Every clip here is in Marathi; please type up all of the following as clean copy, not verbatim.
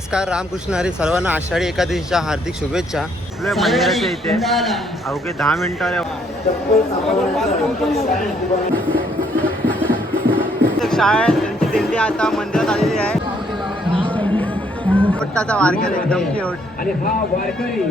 नमस्कार, रामकृष्ण हरी. सर्वांना आषाढी एकादशीच्या हार्दिक शुभेच्छा. आपल्या मंदिराच्या इथे अवघे 10 मिनिटाला शाळा त्यांची दिंडी आता मंदिरात आलेली आहे. पोटाचा वारकरी एकदम क्यूट. आणि हा वारकरी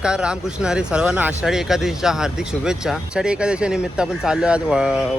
नमस्कार, रामकृष्ण हरी. सर्वांना आषाढी एकादशीच्या हार्दिक शुभेच्छा. आषाढी एकादशी निमित्त आपण चाललो आहोत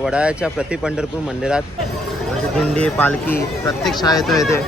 वडाळ्याच्या प्रति पंढरपूर मंदिरात. म्हणजे दिंडी पालखी प्रत्येक शाळेत येते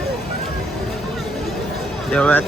देवळात.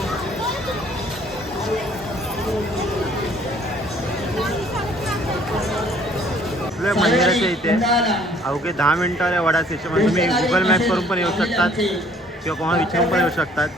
आपल्या मंदिराच्या इथे अवघे 10 मिनिटाला वडा स्टेशन. तुम्ही गुगल मॅप करून पण येऊ शकतात किंवा कोणाला विचारून पण येऊ शकतात.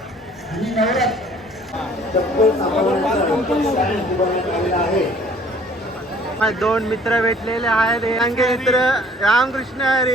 दोन मित्र भेटलेले आहेत. अंगे मित्र रामकृष्ण हरी.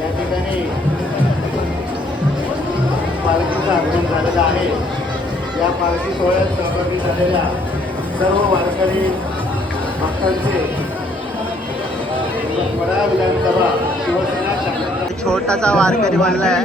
या ठिकाणी पालखीचं आगमन झालेलं आहे. या पालखी सोहळ्यात सहभागी झालेल्या सर्व वारकरी भक्तांचे वडाळा विधानसभा शिवसेना शाखा छोटासा वारकरी बनलाय.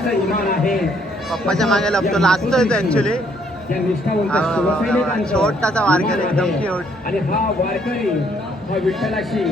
पप्पाच्या मागे लपतो, लाजतोय तो ऍक्च्युली. छोटासा वारकरी एकदम क्यूट. आणि हा वारकरी हा विठ्ठलाशी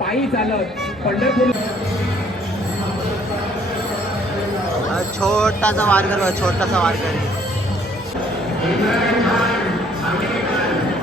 पायी चालत पंढरपूर. छोटासा वारकरी, छोटासा वारकरी.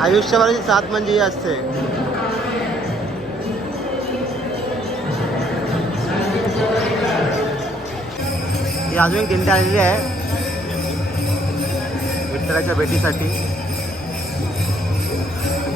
आयुष्यभराची साथ म्हणजे ही असते. ही अजून एक दिंडी आलेली आहे विठ्ठलाच्या भेटीसाठी.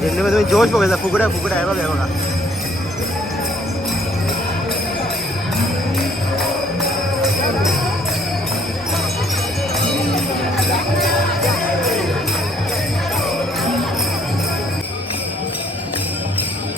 दिंडीमध्ये तुम्ही जोश बघायचा. फुगड्या फुगड्या आहे बघा, हे बघा.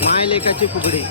मायलेकाची फुगडी.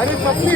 अरे पप्पी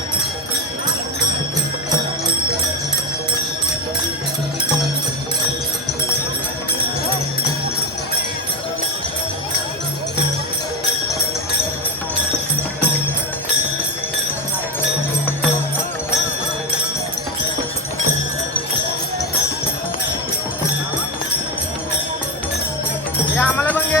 आम्हाला पण घे.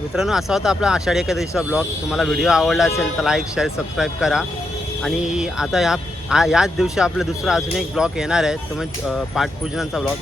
मित्रांनो, असा होता आपला आषाढी एकादशीचा ब्लॉग. तुम्हाला व्हिडिओ आवडला असेल तर लाईक शेअर सबस्क्राईब करा. आणि आता याच दिवशी आपला दुसरा अजून एक ब्लॉग येणार आहे, तो म्हणजे पाठपूजनाचा ब्लॉग.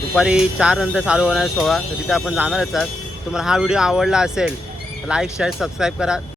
दुपारी 4 नंतर चालू होणार सोहळा, तर तिथे आपण जाणारच आहात. तुम्हाला हा व्हिडिओ आवडला असेल तर लाईक शेअर सबस्क्राईब करा.